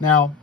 Now,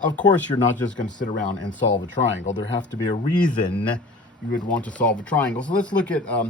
of course, you're not just going to sit around and solve a triangle. There has to be a reason you would want to solve a triangle. So let's look at we're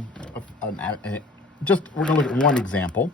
going to look at one example.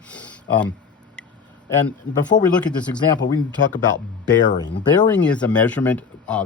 And before we look at this example, we need to talk about bearing. Bearing is a measurement,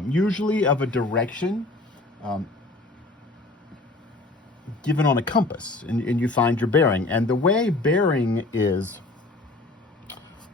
usually of a direction, given on a compass, and you find your bearing. And the way bearing is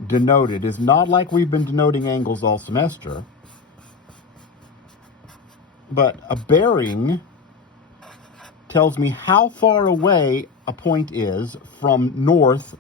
denoted is not like we've been denoting angles all semester, but a bearing tells me how far away a point is from north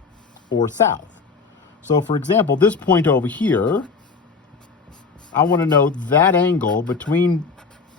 or south. So for example, this point over here, I want to know that angle between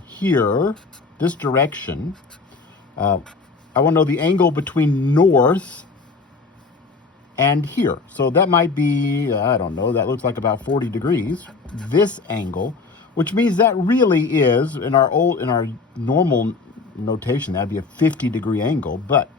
here, this direction. I want to know the angle between north and here. So that might be, I don't know, that looks like about 40 degrees, this angle, which means that really is, in our normal notation, that'd be a 50-degree angle, but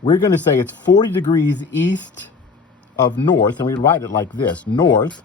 we're going to say it's 40 degrees east of north, and we write it like this, north,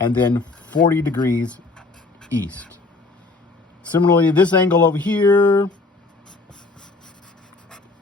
and then 40 degrees east. Similarly, this angle over here,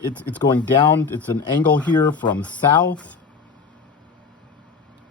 it's going down, it's an angle here from south.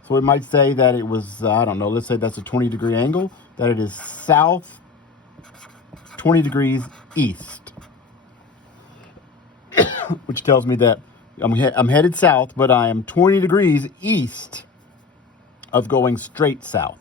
So we might say that it was, I don't know, let's say that's a 20-degree angle, that it is south 20 degrees east, which tells me that I'm headed south, but I am 20 degrees east of going straight south.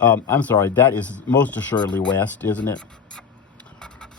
I'm sorry, that is most assuredly west, isn't it?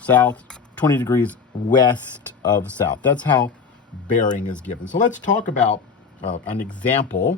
South, 20 degrees west of south. That's how bearing is given. So let's talk about an example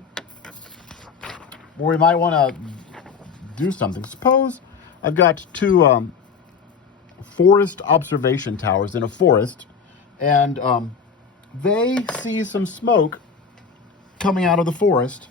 where we might want to do something. Suppose I've got two forest observation towers in a forest, and they see some smoke coming out of the forest,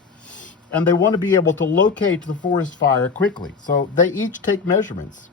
and they want to be able to locate the forest fire quickly. So they each take measurements.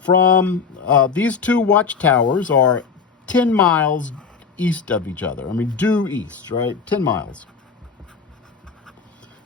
From these two watchtowers are 10 miles east of each other. I mean, due east, right? 10 miles.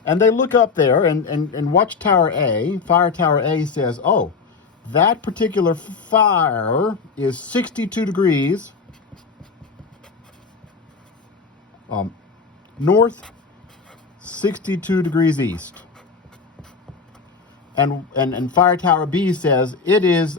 And they look up there, and watchtower A, fire tower A, says, oh, that particular fire is 62 degrees north, 62 degrees east. And fire tower B says it is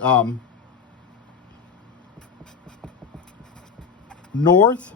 north,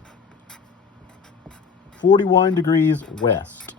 41 degrees west.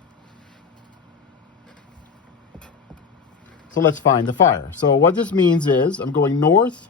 So let's find the fire. So what this means is I'm going north,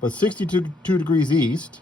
but 62 degrees east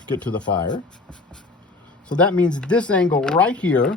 to get to the fire. So that means this angle right here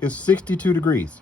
is 62 degrees.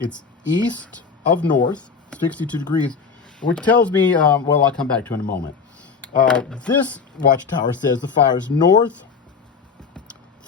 It's east of north, 62 degrees, which tells me, well, I'll come back to in a moment. This watchtower says the fire is north,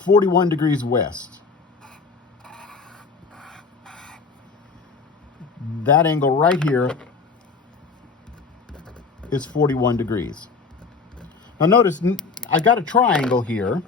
41 degrees west. That angle right here is 41 degrees. Now notice, I got a triangle here,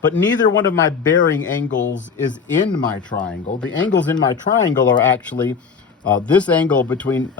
but neither one of my bearing angles is in my triangle. The angles in my triangle are actually this angle between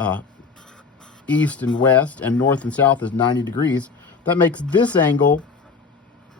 east and west, and north and south is 90 degrees. That makes this angle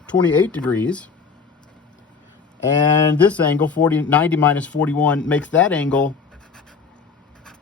28 degrees. And this angle, 90 minus 41, makes that angle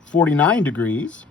49 degrees.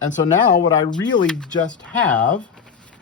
And so now what I really just have,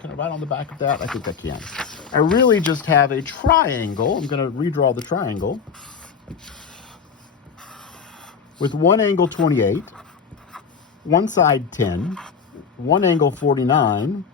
can I write on the back of that? I think I can. I really just have a triangle. I'm going to redraw the triangle with one angle 28, one side 10, one angle 49.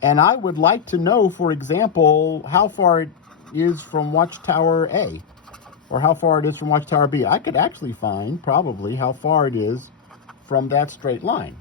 And I would like to know, for example, how far it is from watchtower A, or how far it is from watchtower B. I could actually find probably how far it is from that straight line.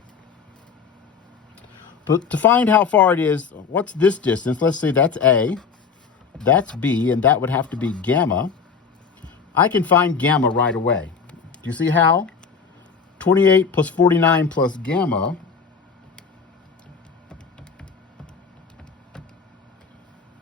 But to find how far it is, what's this distance? Let's say that's A, that's B, and that would have to be gamma. I can find gamma right away. Do you see how? 28 plus 49 plus gamma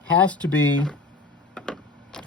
has to be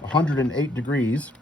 108 degrees.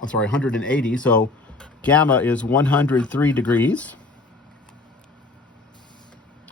I'm sorry, 180. So gamma is 103 degrees.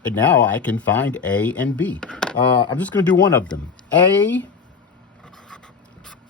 And now I can find A and B. I'm just going to do one of them. A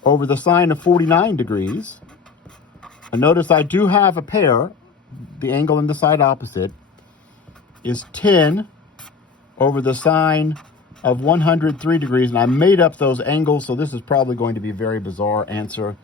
over the sine of 49 degrees. And notice I do have a pair. The angle in the side opposite is 10 over the sine of 103 degrees. And I made up those angles, so this is probably going to be a very bizarre answer.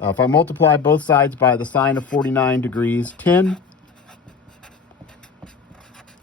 If I multiply both sides by the sine of 49 degrees, 10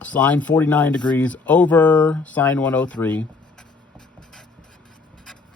sine 49 degrees over sine 103.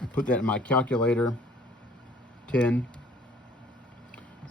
I put that in my calculator. 10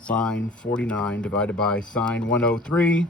sine 49 divided by sine 103.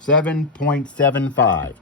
7.75.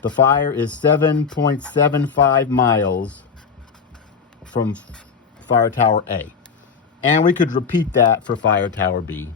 The fire is 7.75 miles from Fire Tower A. And we could repeat that for Fire Tower B.